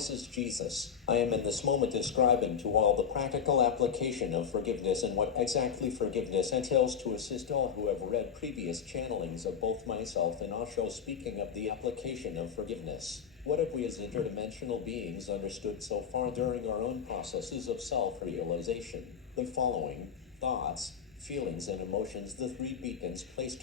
this is Jesus. I am in this moment describing to all the practical application of forgiveness and what exactly forgiveness entails to assist all who have read previous channelings of both myself and Osho speaking of the application of forgiveness. What have we as interdimensional beings understood so far during our own processes of self-realization? The following thoughts, feelings, and emotions, the three beacons placed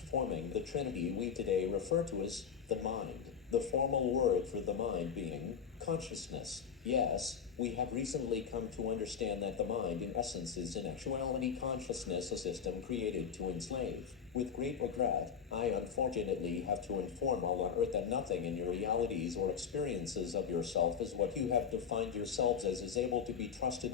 forming the trinity we today refer to as the mind. The formal word for the mind being consciousness. Yes, we have recently come to understand that the mind in essence is in actuality consciousness, a system created to enslave. With great regret, I unfortunately have to inform all on earth that nothing in your realities or experiences of yourself is what you have defined yourselves as is able to be trusted,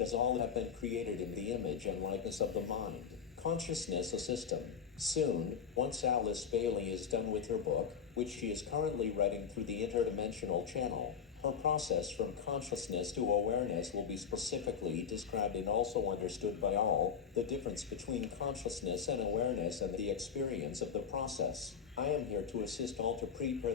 as all have been created in the image and likeness of the mind. Consciousness, a system. Soon, once Alice Bailey is done with her book, which she is currently writing through the interdimensional channel, her process from consciousness to awareness will be specifically described and also understood by all. The difference between consciousness and awareness and the experience of the process. I am here to assist all to prepare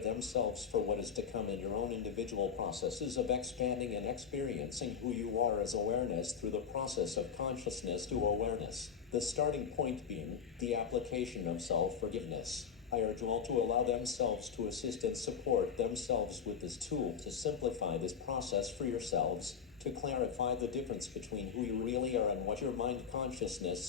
themselves for what is to come in your own individual processes of expanding and experiencing who you are as awareness through the process of consciousness to awareness. The starting point being the application of self-forgiveness. I urge all to allow themselves to assist and support themselves with this tool to simplify this process for yourselves, to clarify the difference between who you really are and what your mind consciousness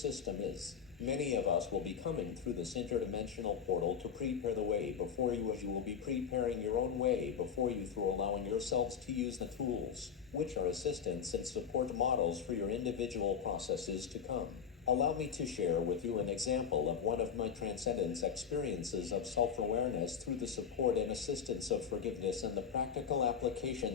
system is. Many of us will be coming through this interdimensional portal to prepare the way before you, as you will be preparing your own way before you through allowing yourselves to use the tools, which are assistance and support models for your individual processes to come. Allow me to share with you an example of one of my transcendence experiences of self-awareness through the support and assistance of forgiveness and the practical application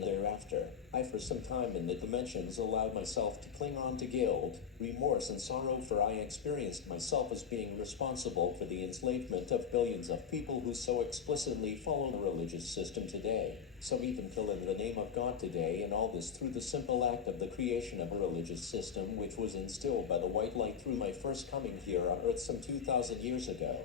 thereafter. I for some time in the dimensions allowed myself to cling on to guilt, remorse, and sorrow, for I experienced myself as being responsible for the enslavement of billions of people who so explicitly follow the religious system today. Some even kill in the name of God today, and all this through the simple act of the creation of a religious system which was instilled by the white light through my first coming here on earth some 2,000 years ago.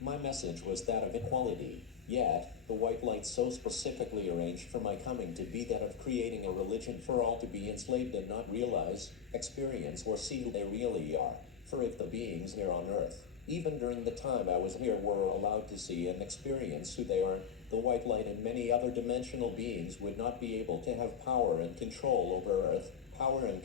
My message was that of equality. Yet, the white light so specifically arranged for my coming to be that of creating a religion for all to be enslaved and not realize, experience, or see who they really are. For if the beings here on earth, even during the time I was here, were allowed to see and experience who they are, the white light and many other dimensional beings would not be able to have power and control over earth, power and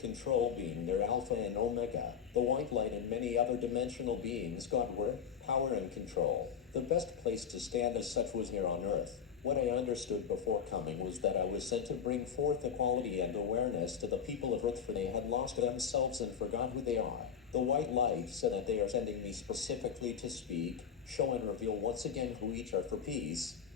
control being their alpha and omega. The white light and many other dimensional beings, God, were power and control. The best place to stand as such was here on earth. What I understood before coming was that I was sent to bring forth equality and awareness to the people of earth, for they had lost themselves and forgot who they are. The white light said that they are sending me specifically to speak, show, and reveal once again who each are, for peace,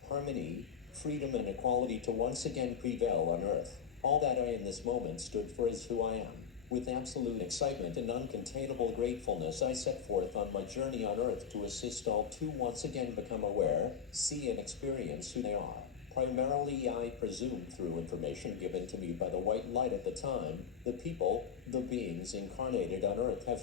harmony, freedom, and equality to once again prevail on earth. All that I in this moment stood for is who I am. With absolute excitement and uncontainable gratefulness, I set forth on my journey on earth to assist all to once again become aware, see, and experience who they are. Primarily, I presume through information given to me by the white light at the time, the people, the beings incarnated on earth, have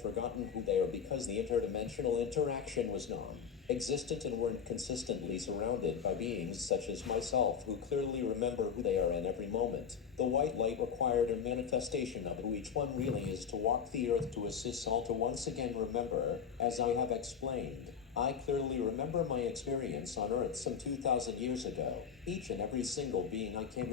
forgotten who they are because the interdimensional interaction was non-existent and weren't consistently surrounded by beings such as myself who clearly remember who they are in every moment. The white light required a manifestation of who each one really is to walk the earth to assist all to once again remember, as I have explained. I clearly remember my experience on earth some 2,000 years ago. Each and every single being I came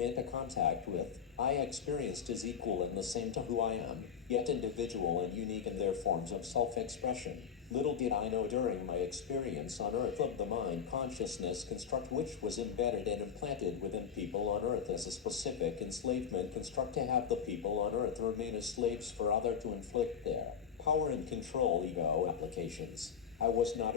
into contact with, I experienced as equal and the same to who I am, yet individual and unique in their forms of self-expression. Little did I know during my experience on earth of the mind consciousness construct which was embedded and implanted within people on earth as a specific enslavement construct to have the people on earth remain as slaves for other to inflict their power and control ego applications. I was not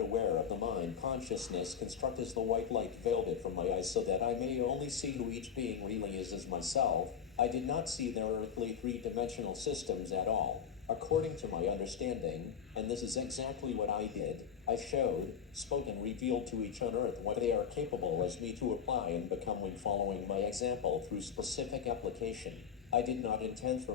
aware of the mind consciousness construct as the white light veiled it from my eyes so that I may only see who each being really is as myself. I did not see their earthly three-dimensional systems at all. According to my understanding, and this is exactly what I did, I showed, spoke, and revealed to each on earth what they are capable as me to apply and become when following my example through specific application. I did not intend for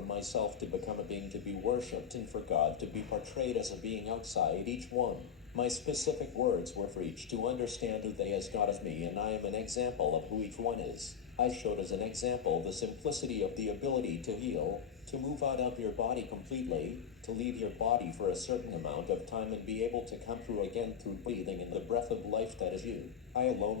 myself to become a being to be worshipped and for God to be portrayed as a being outside each one. My specific words were for each to understand who they as God is me, and I am an example of who each one is. I showed as an example the simplicity of the ability to heal, to move out of your body completely, to leave your body for a certain amount of time and be able to come through again through breathing in the breath of life that is you. I alone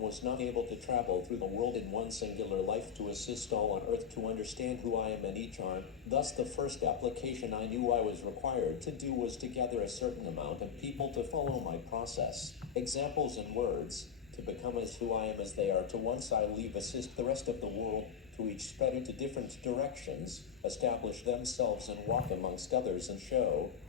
was not able to travel through the world in one singular life to assist all on earth to understand who I am in each arm. Thus the first application I knew I was required to do was to gather a certain amount of people to follow my process, examples and words, to become as who I am as they are, to once I leave assist the rest of the world, to each spread into different directions, establish themselves and walk amongst others and show,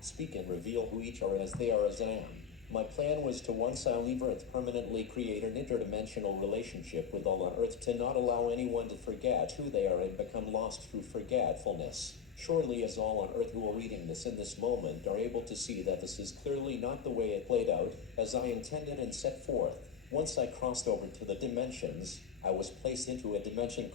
speak and reveal who each are as they are as I am. My plan was to once I leave Earth permanently create an interdimensional relationship with all on Earth, to not allow anyone to forget who they are and become lost through forgetfulness. Surely as all on Earth who are reading this in this moment are able to see that this is clearly not the way it played out, as I intended and set forth. Once I crossed over to the dimensions, I was placed into a dimension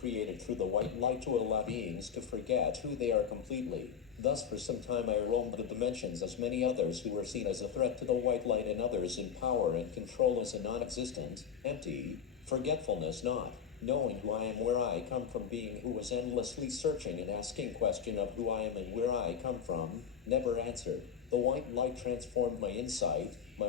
created through the white light to allow beings to forget who they are completely. Thus for some time I roamed the dimensions as many others who were seen as a threat to the white light, and others in power and control as a non-existent, empty, forgetfulness, not knowing who I am, where I come from, being who was endlessly searching and asking question of who I am and where I come from, never answered. The white light transformed my insight, my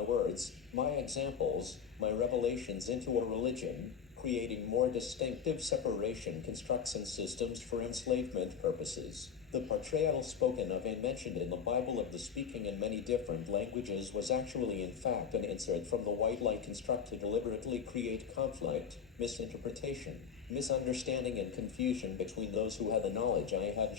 words, my examples, my revelations into a religion, creating more distinctive separation constructs and systems for enslavement purposes. The portrayal spoken of and mentioned in the Bible of the speaking in many different languages was actually in fact an insert from the white light construct to deliberately create conflict, misinterpretation, misunderstanding and confusion between those who had the knowledge I had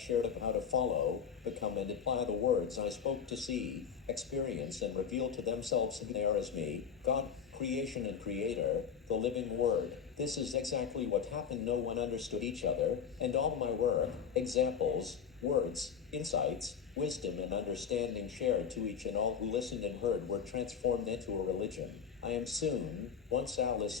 shared of how to follow, become and apply the words I spoke to see, experience and reveal to themselves who they are as me, God, creation and creator, the living word. This is exactly what happened. No one understood each other, and all my work, examples, words, insights, wisdom and understanding shared to each and all who listened and heard were transformed into a religion. I am soon, once Alice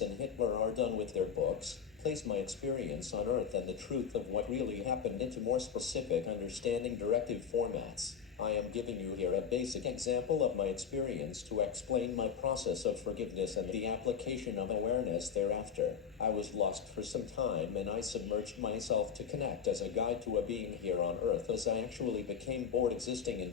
and Hitler are done with their books, place my experience on Earth and the truth of what really happened into more specific understanding directive formats. I am giving you here a basic example of my experience to explain my process of forgiveness and the application of awareness thereafter. I was lost for some time and I submerged myself to connect as a guide to a being here on Earth, as I actually became bored existing in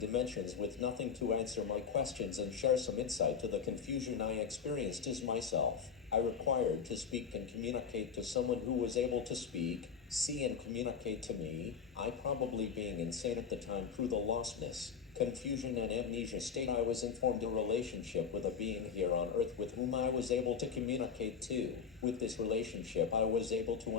dimensions with nothing to answer my questions and share some insight to the confusion I experienced as myself. I required to speak and communicate to someone who was able to speak, see and communicate to me, I probably being insane at the time through the lostness, confusion and amnesia state. I was informed a relationship with a being here on Earth with whom I was able to communicate to. With this relationship I was able to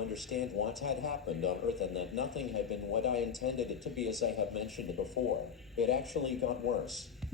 understand what had happened on Earth and that nothing had been what I intended it to be, as I have mentioned before. It actually got worse.